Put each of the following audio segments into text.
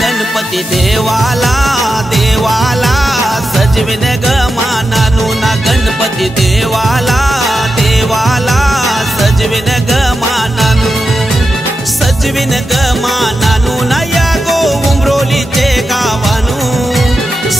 गणपती देवाला देवाला सजविन ग मानानू ना गणपती देवाला देवाला सजविन ग मानानू सजविन ग मानानू ना या गो उमरोलीचे गावानू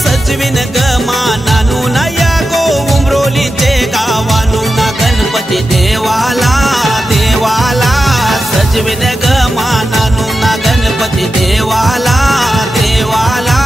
सजविन ग मानानू ना या गो उमरोलीचे गावानू ना गणपती देवाला देवाला सजविन ग मानानू ना गणपती देवाला देवाला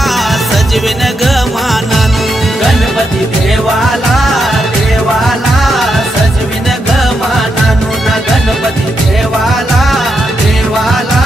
सजविन ग मानानू गणपती देवाला देवाला सजविन ग मानानू ना गणपती देवाला देवाला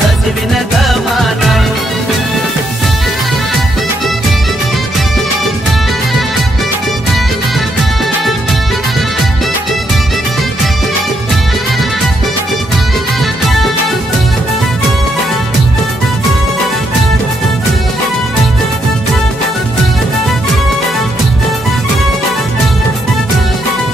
सजविन ग मानानू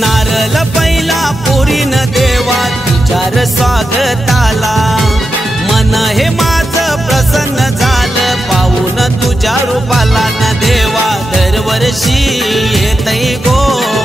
नारळ पहिला पोरीन देवा तुझ्यार स्वागताला मन हे माझं प्रसन्न झालं पाहून तुझ्या रूपाला न देवा दरवर्षी येतई गो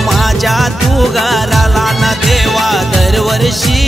माझ्या तू घराला न देवा दरवर्षी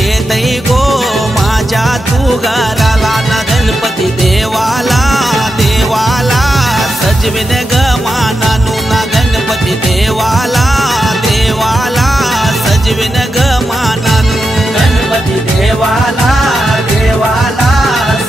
येतई गो माझ्या तू घराला न गणपती देवाला देवाला सजविन ग मानानू ना गणपती देवाला देवाला सजविन ग मानानू गणपती देवाला देवाला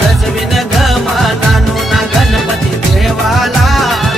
सजविन ग मानानू ना गणपती देवाला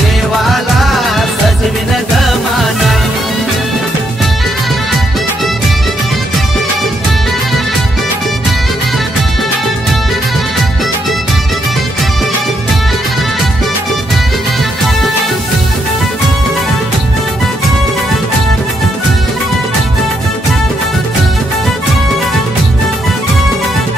देवाला सजविन ग मानानू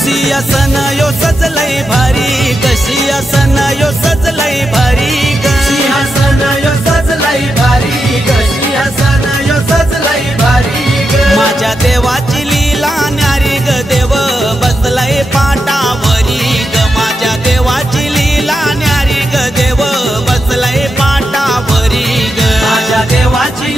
सिंहासन यो सजलय भारी ग सिंहासन यो सजलय भारी ग सिंहासन यो सजलय भारी ग सिंहासन यो सजलय भारी ग माझ्या देवाची लीला न्यारी ग देव बसलय पाटावरी ग माझ्या देवाची लीला न्यारी ग देव बसलय पाटावरी ग माझ्या देवाची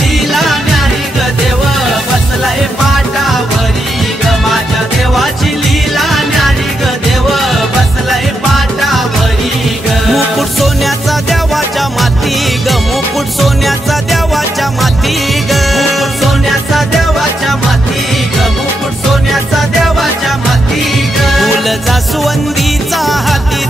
लीला न्यारी ग देव बसलय पाटावरी ग माझ्या देवाची लीला न्यारी ग देव बसलय पाटावरी ग मुकुट सोन्याचा देवाच्या माती ग मुकुट सोन्याचा देवाच्या माती ग मुकुट सोन्याचा देवाच्या माती ग मुकुट सोन्याचा देवाच्या माती ग फुल जास्वंदीचा हाती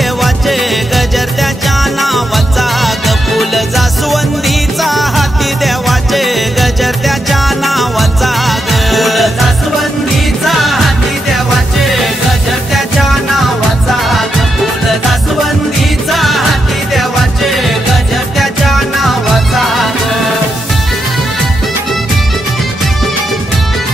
देवाचे गजर त्याच्या नावाचा ग फुल जास्वंदीचा हाती देवाचे गजर त्याच्या नावाचा ग फुल जास्वंदीचा हाती देवाचे गजर त्याच्या नावाचा ग फुल जास्वंदीचा हाती देवाचे गजर त्याच्या नावाचा ग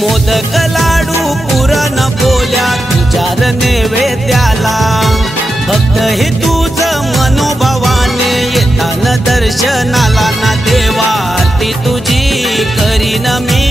मोदक लाडू पुरण बोल्या तुझ्यार नैवेद्याला भक्त हे तुझं मनोभावाने येतान दर्शनाला ना देवा आरती तुझी करीन मी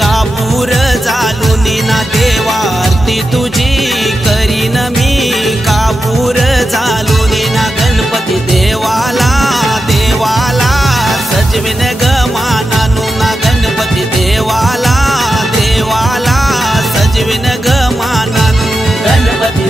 कापूर जालूनी ना देवा आरती तुझी करीन मी कापूर जालूनी ना गणपती देवाला देवाला सजविन ग मानानू ना गणपती देवाला देवाला सजविन ग मानानू गणपती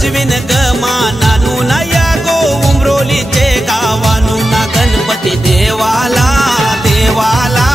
सजविन ग मानानू ना या गो उमरोलीचे गावानू ना गणपती देवाला देवाला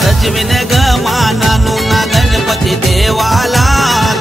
सजविन ग मानानू ना गणपती देवाला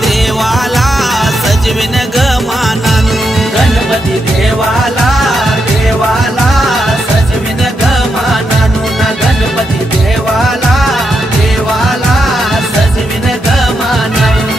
देवाला सजविन ग मानानू गणपती देवाला देवाला सजविन ग मानानू ना गणपती देवाला देवाला सजविन ग मानानू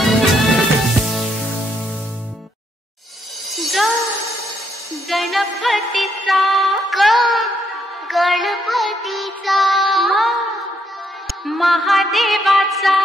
गणपतीचा गणपतीचा महादेवाचा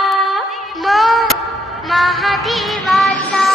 महादेवाचा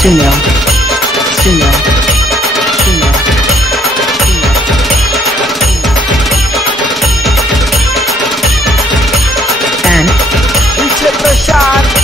Suno. And DJ Prashad.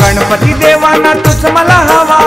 Ganpati देवाना तुझ मला हवा,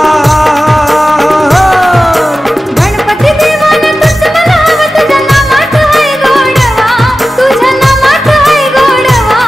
गणपती देवाना तुझ मला हवा, तुझ्या नामात आहे गोडवा, तुझ्या नामात आहे गोडवा.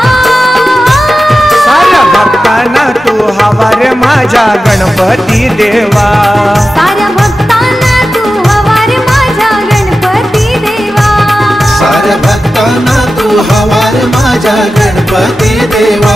साऱ्या भक्तांना तू हवा रे माझ्या गणपती देवा, साऱ्या भक्तांना तू हवा रे माझ्या गणपती देवा, साऱ्या भक्तांना तू हवा रे माझ्या गणपती देवा,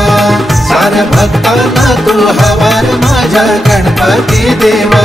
साऱ्या भक्तांना तू हवा रे माझ्या गणपती देवा.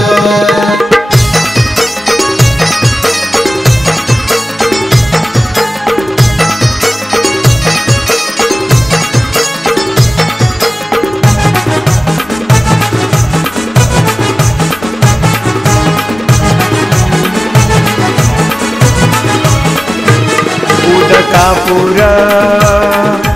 उदकापूर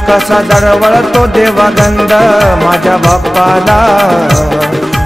कसा दरवळतो देवागंध, माझ्या बाप्पाला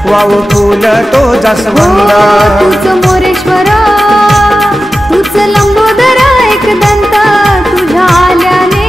वाहू फुल तो जास्वंद. तूच मोरेश्वर, तूच लंबोदर एकदंत, तुझ्या आल्याने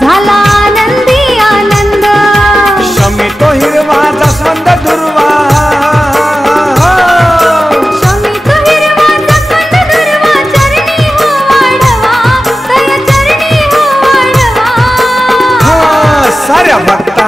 झाला आनंदी आनंद.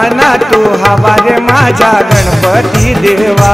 भक्तांना तू हवा रे माझ्या गणपती देवा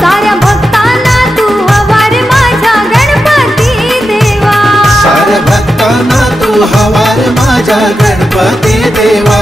साऱ्या भक्तांना तू हवा रे माझ्या गणपती देवा साऱ्या भक्तांना तू हवा रे माझ्या गणपती देवा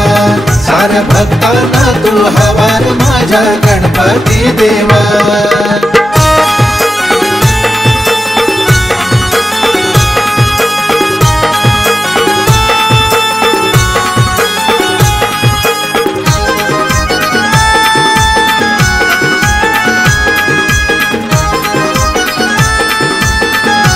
साऱ्या भक्तांना तू हवा रे माझ्या गणपती देवा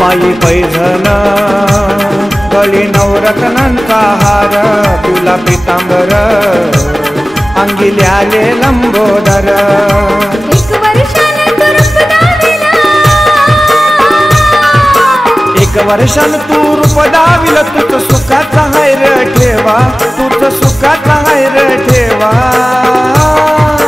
पायी पैठण गळी नवरत्नांचा हार तुला पितांबर अंगिले आले लंबोदर एक वर्षान तू रूप दाविल तुझ सुखाचा हायर ठेवा तुझ सुखाचा हायर ठेवा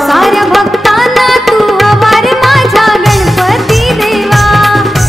साऱ्या भक्तांना तू हवा रे माझ्या गणपती देवा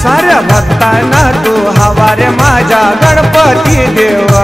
साऱ्या भक्तांना तू हवा रे माझ्या गणपती देवा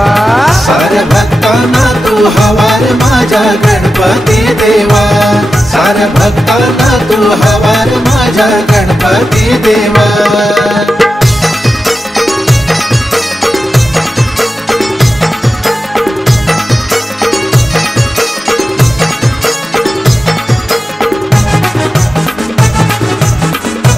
साऱ्या भक्तांना तू हवा रे माझ्या गणपती देवा साऱ्या भक्तांना तू हवा रे माझ्या गणपती देवा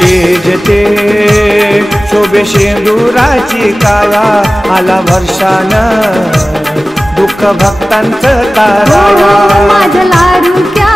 तेजते शोभे शेंदुराची काया आला वर्षान दुःख भक्तांचं ताराया माझ्या लाडूक्या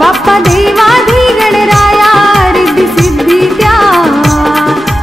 बाप्पा देवाधी गणराया रिद्धी सिद्धी द्या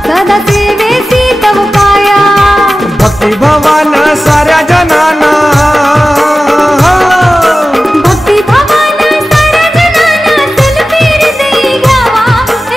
सदा सेवेसी तव पाया भक्ती भवान साऱ्या जनाना भक्ती भवान साऱ्या जनाना सलपीर दे घ्यावा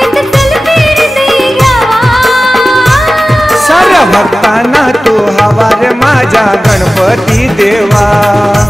एक सलपीर दे घ्यावा साऱ्या भक्तांना तू हवा रे माझ्या गणपती देवा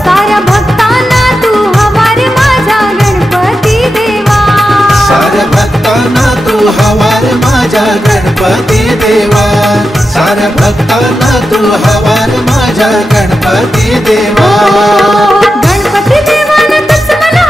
साऱ्या भक्तांना तू हवा रे माझ्या गणपती देवा साऱ्या भक्तांना तू हवा रे माझ्या गणपती देवा साऱ्या भक्तांना तू हवा रे माझ्या गणपती देवा गणपती देवानं तुझ मला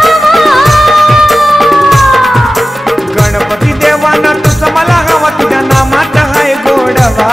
गणपती देवाना तुझ मला हवा तुझ्या नामात हाय गोडवा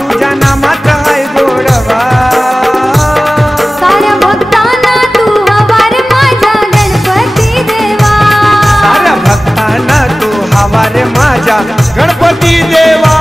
तुझ्या नामात हाय गोडवा साऱ्या भक्तांना तू हवा रे माझ्या गणपती देवा साऱ्या भक्तांना तू हवा रे माझ्या गणपती देवा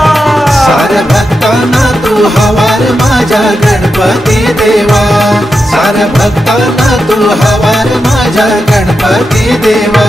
साऱ्या भक्तांना तू हवा रे माझ्या गणपती देवा साऱ्या भक्तांना तू हवा रे माझ्या गणपती देवा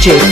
DJ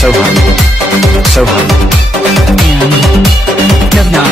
Sohan and Navna.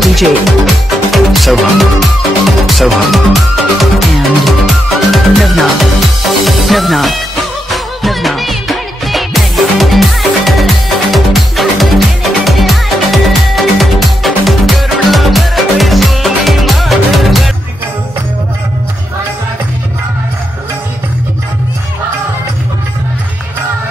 DJ Sohan and Navna.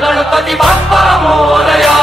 Ganpati Bappa Morya.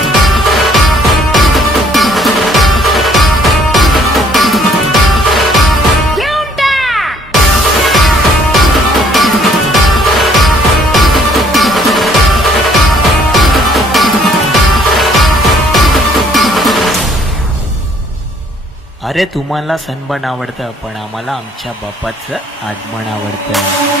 अरे तुम्हाला सणबण आवडतं पण आम्हाला आमच्या बाप्पाचं आगमन आवडतं.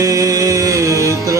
पवित्र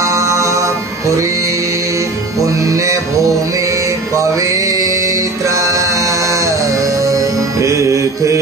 अलंकापुरी पुण्यभूमि पवित्र येथे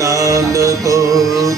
नांदतो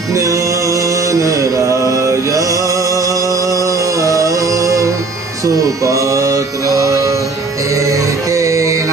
ज्ञान राजा सुपात्र येथे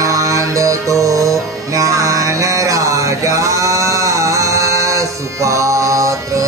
नांदतो ज्ञान राजा सुपात्र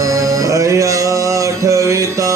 दया ठविता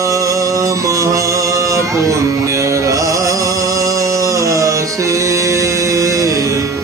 महापुण्य राशी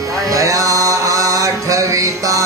दया आठविता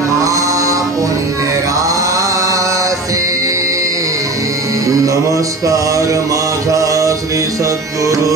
महापुण्य राशी नमस्कार माझा श्री सद्गुरु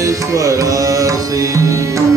ज्ञानेश्वरासी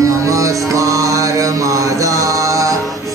नमस्कार माझा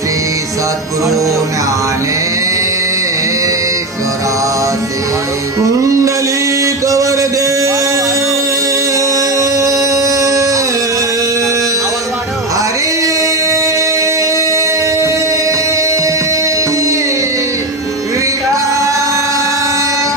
श्री सद्गुरु ज्ञानेश्वरासी कुंडलिक वरदे हरे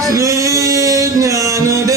श्री ज्ञानदेव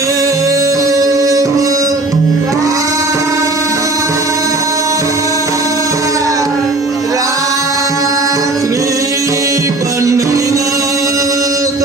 श्री पंढरीनाथ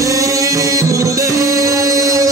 श्री गुरुदेव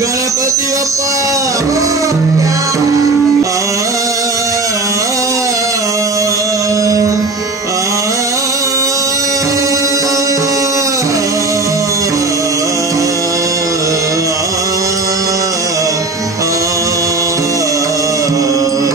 गणपती बाप्पा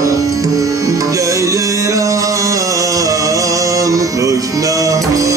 जय जय राम कृष्ण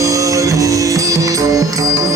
हरे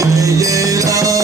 जय जय राम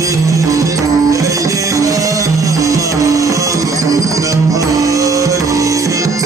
जय जय राम कृष्ण हरे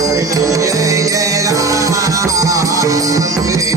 जय जय राम हरे जय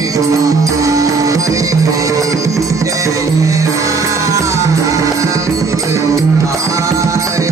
जय जय राम कृष्ण हरे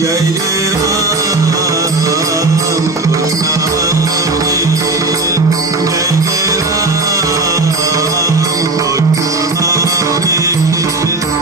जय जय राम कृष्ण हरे जय जय राम कृष्ण हरे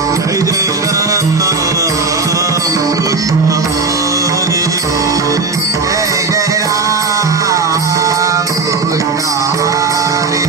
जय जय राम कृष्ण हरे जय जय राम कृष्ण हरे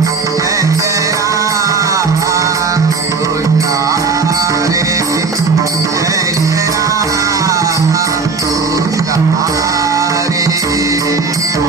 जय जय राम कृष्ण हरे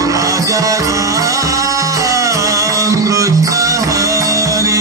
राजा राम कृष्ण हरे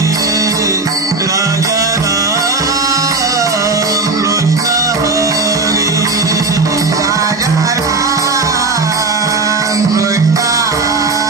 राजा राम कृष्ण हरे राजा राम कृष्ण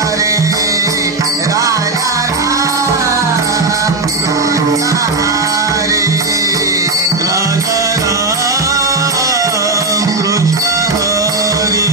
हरे राजा राम कृष्ण हरे राजा राम कृष्ण हरे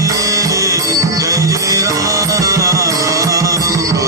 जय जय राम कृष्ण हरे जय जय राम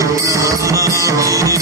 कृष्ण हरे जय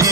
जय राम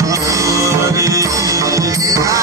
कृष्ण हरे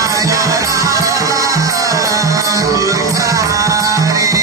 राजा राम कृष्ण हरे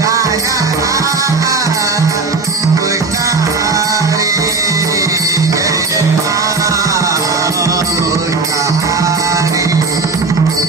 राजा राम कृष्ण हरे जय जय राम कृष्ण हरे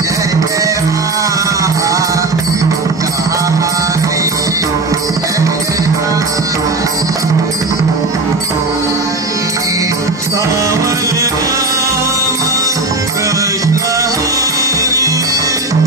जय जय राम कृष्ण हरे जय जय सावल राम कृष्ण हरे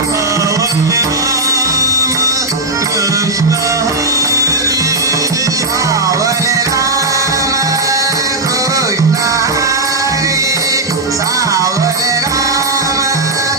सावल राम कृष्ण हरे सावल राम कृष्ण हरे सावल राम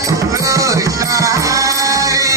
कृष्ण हरे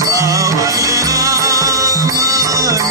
सावल राम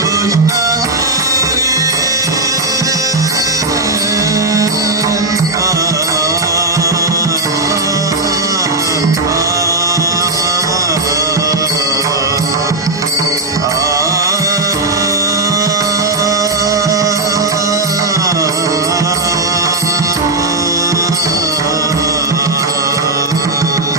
कृष्ण हरे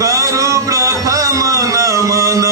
करू प्रथम नमन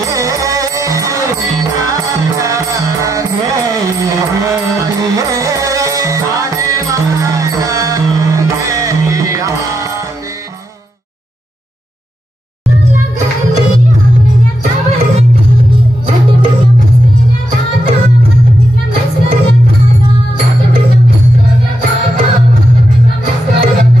Thank you.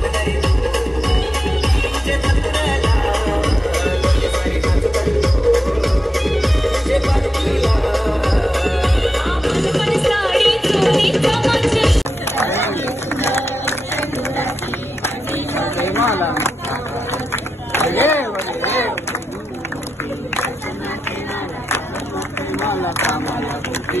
कामाला कामाला होती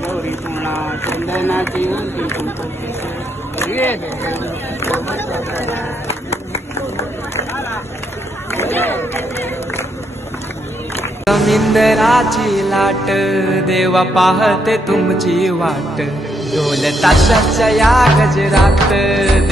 गौरी तुम्हाला चंदनाची उंची मिंदराची लाट देवा पाहते तुमची वाट ढोल ताशाच्या या गजरात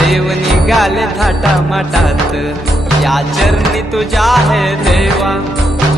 देव निघाले थाटा माटात या चरणी तुझ्या है देवा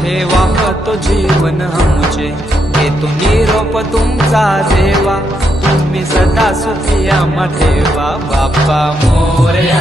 ठेवा तो जीवन हमचे घेतो निरोप तुमचा देवा तुम्ही सदा सुखी आम्हा ठेवा बाप्पा मोरया